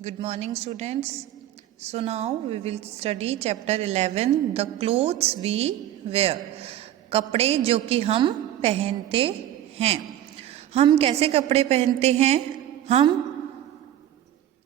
Good morning, students. So now we will study chapter 11, the clothes we wear. कपड़े जो कि हम पहनते हैं. हम कैसे कपड़े पहनते हैं? हम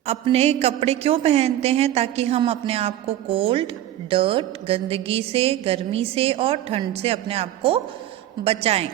अपने कपड़े क्यों पहनते हैं? ताकि हम अपने आप को कोल्ड, डर्ट, गंदगी से, गर्मी से और ठंड से अपने आप को बचाएं.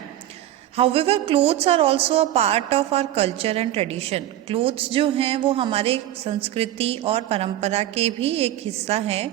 However, clothes are also a part of our culture and tradition. Clothes जो हैं वो हमारे संस्कृति और परंपरा के भी एक हिस्सा है.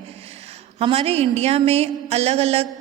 हमारे इंडिया में अलग अलग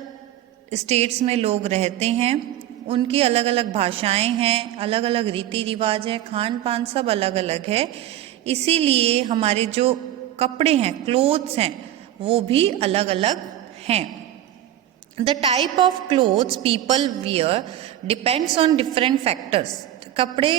स्टेट्स में लोग रहते हैं, उनकी अलग अलग भाषाएं हैं, अलग अलग रीति रिवाज हैं, खान पान सब अलग अलग है. इसीलिए हमारे जो कपड़े हैं, क्लोथ्स हैं, वो भी अलग अलग हैं. The type of clothes people wear depends on different factors. कपड़े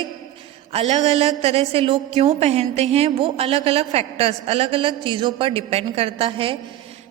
अलग अलग तरह से लोग क्यों पहनते हैं, वो अलग अलग फैक्टर्स, अलग अलग चीज़ों पर डिपेंड करता है.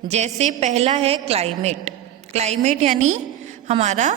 जैसे पहला है क्लाइमेट. क्लाइमेट यानी हमारा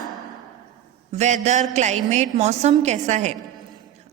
वेदर, क्लाइमेट, मौसम कैसा है.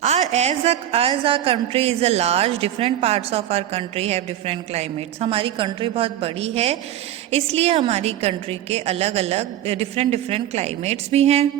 As our country is a large, different parts of our country have different climates. हमारी कंट्री बहुत बड़ी है, इसलिए हमारी कंट्री के अलग अलग डिफरेंट क्लाइमेट्स भी हैं.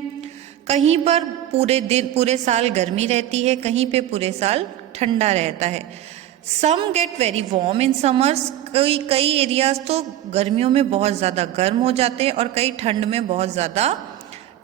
कहीं पर पूरे साल गर्मी रहती है, कहीं पे पूरे साल ठंडा रहता है. Some get very warm in summers. कई एरियाज तो गर्मियों में बहुत ज़्यादा गर्म हो जाते हैं और कई ठंड में बहुत ज़्यादा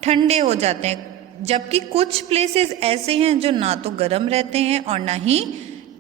ठंडे हो जाते हैं. जबकि कुछ प्लेसेस ऐसे हैं जो ना तो गर्म रहते हैं और ना ही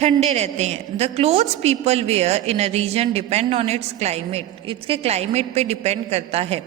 ठंडे रहते हैं. The clothes people wear in a region depend on its climate. इसके क्लाइमेट पे डिपेंड करता है.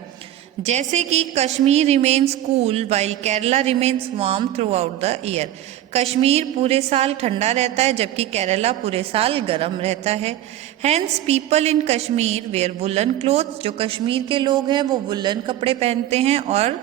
जैसे कि Kashmir remains cool while Kerala remains warm throughout the year. Kashmir पूरे साल ठंडा रहता है जबकि केरला पूरे साल गर्म रहता है. Hence people in Kashmir wear woollen clothes. जो कश्मीर के लोग हैं वो वुलन कपड़े पहनते हैं और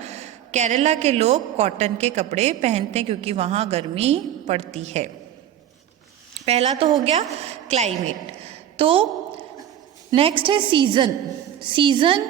केरला के लोग कॉटन के कपड़े पहनते हैं क्योंकि वहाँ गर्मी पड़ती है. पहला तो हो गया क्लाइमेट. तो नेक्स्ट है season. Season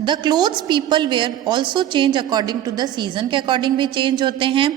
the clothes people wear also change according to the season के अकॉर्डिंग भी चेंज होते हैं.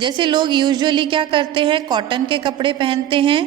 जैसे लोग यूजुअली क्या करते हैं, कॉटन के कपड़े पहनते हैं.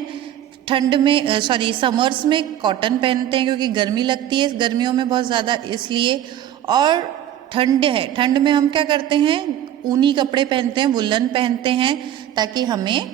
ठंड में समर्स में कॉटन पहनते हैं क्योंकि गर्मी लगती है गर्मियों में बहुत ज़्यादा, इसलिए. और ठंड है, ठंड में हम क्या करते हैं, ऊनी कपड़े पहनते हैं, वुलन पहनते हैं ताकि हमें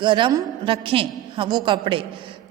गरम रखें वो कपड़े.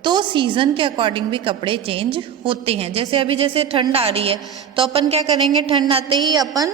तो सीज़न के अकॉर्डिंग भी कपड़े चेंज होते हैं. जैसे ठंड आ रही है तो अपन क्या करेंगे, ठंड आते ही अपन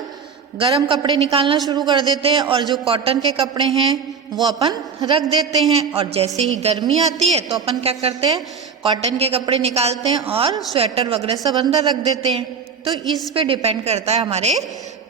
गरम कपड़े निकालना शुरू कर देते हैं और जो कॉटन के कपड़े हैं वो अपन रख देते हैं. और जैसे ही गर्मी आती है तो अपन क्या करते हैं, कॉटन के कपड़े निकालते हैं और स्वेटर वगैरह सब अंदर रख देते हैं. तो इस पे डिपेंड करता है हमारे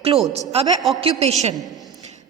क्लोथ्स. अब है ऑक्यूपेशन.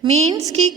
मीन्स कि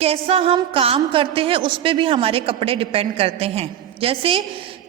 कैसा हम काम करते हैं उस पे भी हमारे कपड़े डिपेंड करते हैं. जैसे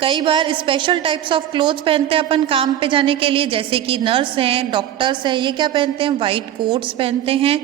कई बार स्पेशल टाइप्स ऑफ क्लोथ्स पहनते हैं अपन काम पे जाने के लिए. जैसे कि नर्स हैं, डॉक्टर्स हैं, ये क्या पहनते हैं, वाइट कोट्स पहनते हैं.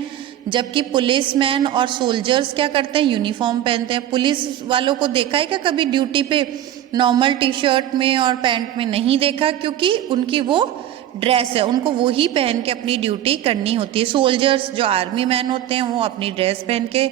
जबकि पुलिसमैन और सोल्जर्स क्या करते हैं, यूनिफॉर्म पहनते हैं. पुलिस वालों को देखा है क्या कभी ड्यूटी पे नॉर्मल टी शर्ट में और पैंट में? नहीं देखा, क्योंकि उनकी वो ड्रेस है, उनको वो ही पहन के अपनी ड्यूटी करनी होती है. सोल्जर्स जो आर्मी मैन होते हैं वो अपनी ड्रेस पहन के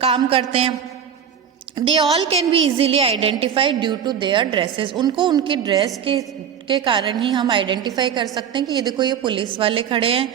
काम करते हैं. They all can be easily identified due to their dresses. उनको उनकी ड्रेस के कारण ही हम आइडेंटिफाई कर सकते हैं कि ये देखो ये पुलिस वाले खड़े हैं,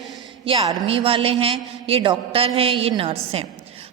ये आर्मी वाले हैं, ये डॉक्टर हैं, ये नर्स हैं.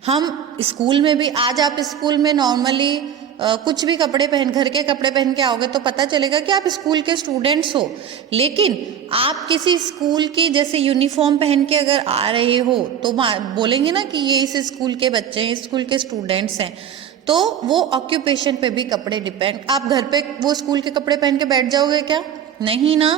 हम स्कूल में भी, आज आप स्कूल में नॉर्मली कुछ भी कपड़े घर के कपड़े पहन के आओगे तो पता चलेगा कि आप स्कूल के स्टूडेंट्स हो. लेकिन आप किसी स्कूल की जैसे यूनिफॉर्म पहन के अगर आ रहे हो तो बोलेंगे ना कि ये इस स्कूल के बच्चे हैं, स्कूल के स्टूडेंट्स हैं. तो वो ऑक्यूपेशन पे भी कपड़े डिपेंड. आप घर पे वो स्कूल के कपड़े पहन के बैठ जाओगे क्या? नहीं ना.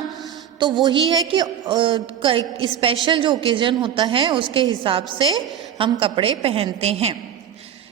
तो वही है कि स्पेशल जो ओकेजन होता है उसके हिसाब से हम कपड़े पहनते हैं.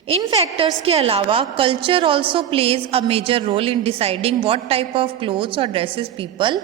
इन फैक्टर्स के अलावा culture also plays a major role in deciding what type of clothes और ड्रेसेस पीपल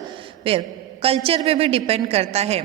वेयर. कल्चर पे भी डिपेंड करता है.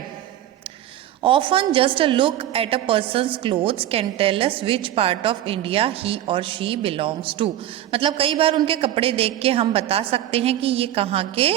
Often just a look at a person's clothes can tell us which part of India he और she belongs to. मतलब कई बार उनके कपड़े देख के हम बता सकते हैं कि ये कहाँ के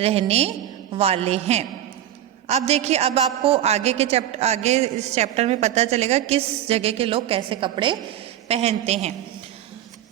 रहने वाले हैं. अब देखिए, अब आपको आगे इस चैप्टर में पता चलेगा किस जगह के लोग कैसे कपड़े पहनते हैं.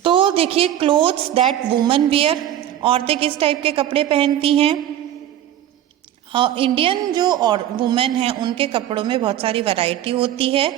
तो देखिए क्लोथ्स दैट वुमेन वियर, औरतें किस टाइप के कपड़े पहनती हैं। इंडियन जो और वुमेन हैं उनके कपड़ों में बहुत सारी वैरायटी होती है।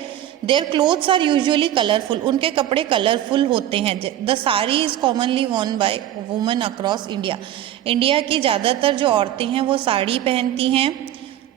Their clothes are usually colourful, उनके कपड़े कलरफुल होते हैं। The sari is commonly worn by women across India, India की ज़्यादातर जो औरतें हैं वो साड़ी पहनती हैं।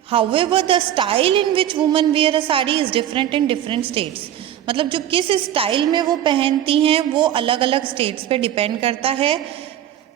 However the style in which women wear a sari is different in different states, मतलब जो किस स्टाइल में वो पहनती हैं वो अलग अलग स्टेट्स पे डिपेंड करता है।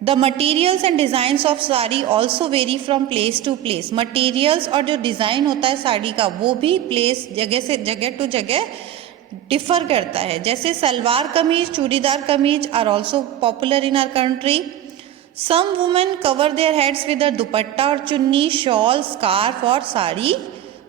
The materials and designs of sari also vary from place to place, materials और जो डिज़ाइन होता है साड़ी का वो भी प्लेस जगह से जगह टू जगह डिफर करता है। जैसे salwar kameez, churidar kameez are also popular in our country. Some women cover their heads with dupatta और चुन्नी, शॉल, स्कार्फ और साड़ी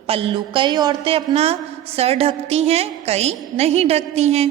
पल्लू। कई औरतें अपना सर ढकती हैं, कई नहीं ढकती हैं।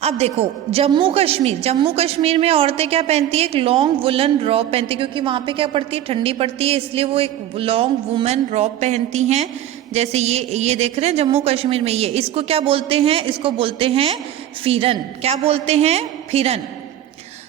अब देखो जम्मू कश्मीर में औरतें क्या पहनती है, एक लॉन्ग वुलन रॉब पहनती है, क्योंकि वहाँ पे क्या पड़ती है, ठंडी पड़ती है, इसलिए वो एक लॉन्ग वुमेन रॉब पहनती हैं। जैसे ये देख रहे हैं जम्मू कश्मीर में, ये इसको क्या बोलते हैं, इसको बोलते हैं फिरन। क्या बोलते हैं, फिरन।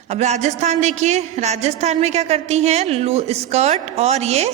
अब राजस्थान देखिए, राजस्थान में क्या करती हैं, स्कर्ट और ये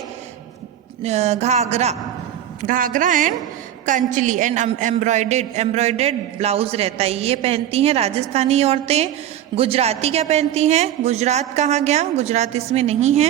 ghagra and kanchli and embroidered blouse रहता है, ये पहनती हैं राजस्थानी औरतें। गुजराती क्या पहनती हैं, गुजरात कहाँ गया, गुजरात इसमें नहीं है।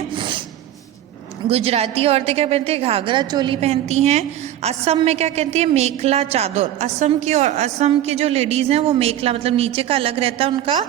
गुजराती औरतें क्या पहनती हैं, घाघरा चोली पहनती हैं। असम में क्या कहती है, मेखला चादर। असम की जो लेडीज़ हैं वो मेखला मतलब नीचे का अलग रहता है उनका,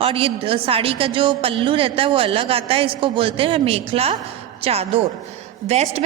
और ये साड़ी का जो पल्लू रहता है वो अलग आता है, इसको बोलते हैं मेखला चादर। वेस्ट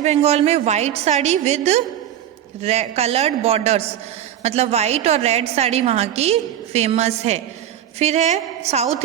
बंगाल में white sari with coloured borders, मतलब वाइट और रेड साड़ी वहाँ की फेमस है। फिर है साउथ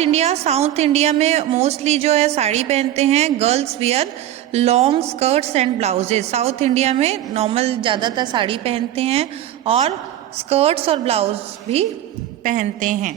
इंडिया में मोस्टली जो है साड़ी पहनते हैं। Girls wear long skirts and blouses, south India में नॉर्मल ज़्यादातर साड़ी पहनते हैं और स्कर्ट्स और ब्लाउज भी पहनते हैं।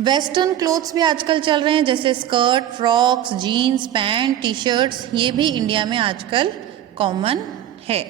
वेस्टर्न क्लोथ्स भी आजकल चल रहे हैं, जैसे skirt, frocks, jeans, pant, T shirts, ये भी इंडिया में आजकल कॉमन है।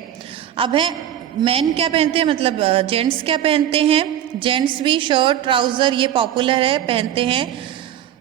अब है मेन क्या पहनते हैं, मतलब जेंट्स क्या पहनते हैं। जेंट्स भी शर्ट, ट्राउज़र ये पॉपुलर है, पहनते हैं।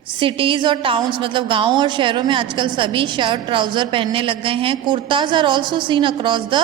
सिटीज़ और टाउन्स मतलब गाँव और शहरों में आजकल सभी शर्ट ट्राउज़र पहनने लग गए हैं। Kurtas are also seen across the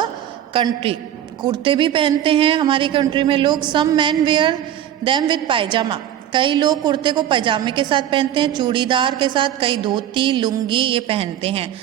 country, कुर्ते भी पहनते हैं हमारी कंट्री में लोग। Some man wear them with pyjama, कई लोग कुर्ते को पैजामे के साथ पहनते हैं, चूड़ीदार के साथ, कई धोती, लुंगी ये पहनते हैं।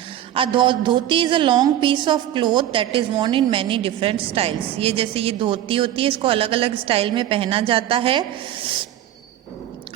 Dhoti is a long piece of cloth that is worn in many different styles, ये जैसे ये धोती होती है इसको अलग अलग स्टाइल में पहना जाता है।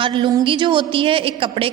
और लुंगी जो होती है एक कपड़े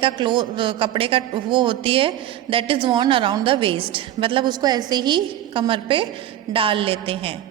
का वो होती है that is worn around the waist, मतलब उसको ऐसे ही कमर पे डाल लेते हैं।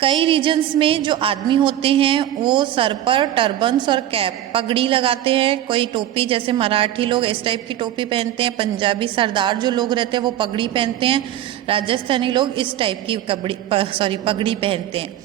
कई रीजन्स में जो आदमी होते हैं वो सर पर टर्बन्स और कैप पगड़ी लगाते हैं, कोई टोपी, जैसे मराठी लोग इस टाइप की टोपी पहनते हैं, पंजाबी सरदार जो लोग रहते हैं वो पगड़ी पहनते हैं, राजस्थानी लोग इस टाइप की पगड़ी पहनते हैं।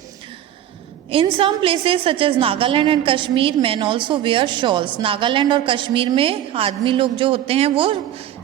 In some places such as Nagaland and Kashmir men also wear shawls, Nagaland और कश्मीर में आदमी लोग जो होते हैं वो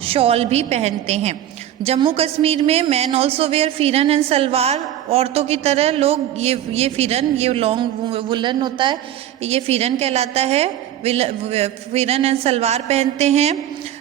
शॉल भी पहनते हैं। जम्मू कश्मीर में मैन ऑल्सो वेयर फिरन एंड सलवार, औरतों की तरह लोग ये फिरन, ये लॉन्ग वुलन होता है, ये फिरन कहलाता है, फिरन एंड सलवार पहनते हैं।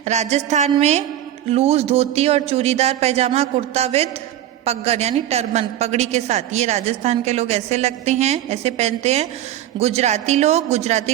राजस्थान में लूज धोती और चूड़ीदार पैजामा, कुर्ता विद पगड़ यानी टर्बन पगड़ी के साथ, ये राजस्थान के लोग ऐसे लगते हैं, ऐसे पहनते हैं। गुजराती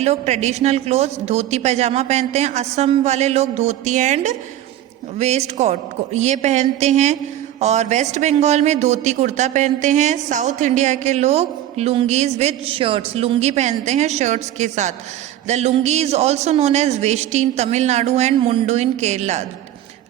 लोग ट्रेडिशनल क्लोथ्स धोती पैजामा पहनते हैं। असम वाले लोग धोती एंड वेस्ट कोट ये पहनते हैं, और वेस्ट बंगाल में धोती कुर्ता पहनते हैं। साउथ इंडिया के लोग लुंगीज विद शर्ट्स, लुंगी पहनते हैं शर्ट्स के साथ। The lungi is also known as veshti in Tamil Nadu and mundu in Kerala,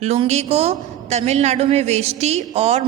lungi को तमिलनाडु में वेष्टी और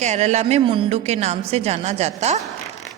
केरला में मुंडू के नाम से जाना जाता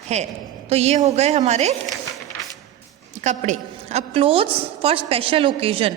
है। तो ये हो गए हमारे कपड़े। अब क्लोथ्स फॉर स्पेशल ओकेजन,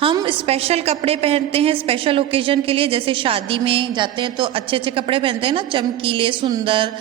हम स्पेशल कपड़े पहनते हैं स्पेशल ओकेजन के लिए, जैसे शादी में जाते हैं तो अच्छे अच्छे कपड़े पहनते हैं ना, चमकीले सुंदर।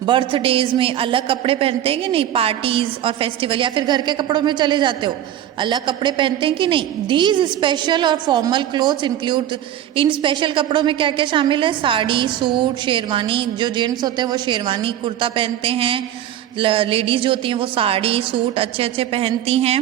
बर्थडेज में अलग कपड़े पहनते हैं कि नहीं, पार्टीज और फेस्टिवल, या फिर घर के कपड़ों में चले जाते हो अलग कपड़े पहनते हैं कि नहीं। दीज स्पेशल और फॉर्मल क्लोथ्स इंक्लूड, इन स्पेशल कपड़ों में क्या क्या शामिल है, साड़ी, सूट, शेरवानी, जो जेंट्स होते हैं वो शेरवानी कुर्ता पहनते हैं, लेडीज़ जो होती हैं वो साड़ी सूट अच्छे अच्छे पहनती हैं।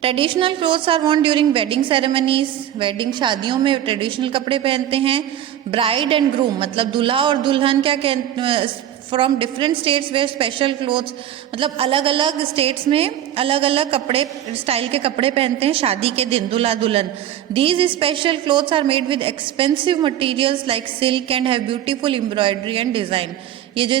Traditional clothes are worn during wedding ceremonies, wedding शादियों में ट्रेडिशनल कपड़े पहनते हैं। ब्राइड एंड ग्रूम मतलब दूल्हा और दुल्हन क्या कहते from different states wear special clothes, मतलब अलग अलग स्टेट्स में अलग अलग कपड़े स्टाइल के कपड़े पहनते हैं शादी के दिन दूल्हा दुल्हन। These special clothes are made with expensive materials like silk and have beautiful embroidery and design. ये जो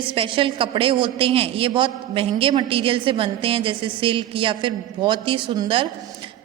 स्पेशल कपड़े होते हैं ये बहुत महंगे मटेरियल से बनते हैं, जैसे सिल्क या फिर बहुत ही सुंदर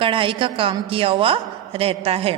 कढ़ाई का काम किया हुआ रहता है।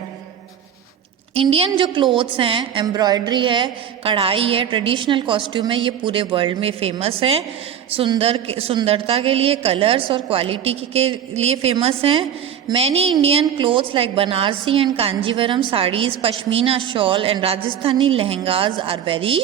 इंडियन जो क्लोथ्स हैं, एम्ब्रॉयडरी है, कढ़ाई है, ट्रेडिशनल कॉस्ट्यूम है, ये पूरे वर्ल्ड में फेमस हैं। सुंदरता के लिए, कलर्स और क्वालिटी के लिए फेमस हैं। Many Indian clothes like Banarasi and Kanjeevaram saris, pashmina shawl and Rajasthani lehengas are very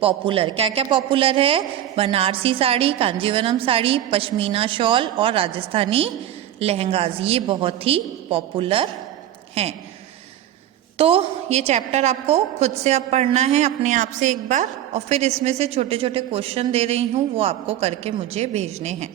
popular. क्या क्या पॉपुलर है? बनारसी साड़ी, कांजीवरम साड़ी, पश्मीना शॉल और राजस्थानी लहंगाज, ये बहुत ही पॉपुलर हैं। तो ये चैप्टर आपको खुद से अब पढ़ना है अपने आप से एक बार, और फिर इसमें से छोटे छोटे क्वेश्चन दे रही हूँ वो आपको करके मुझे भेजने हैं।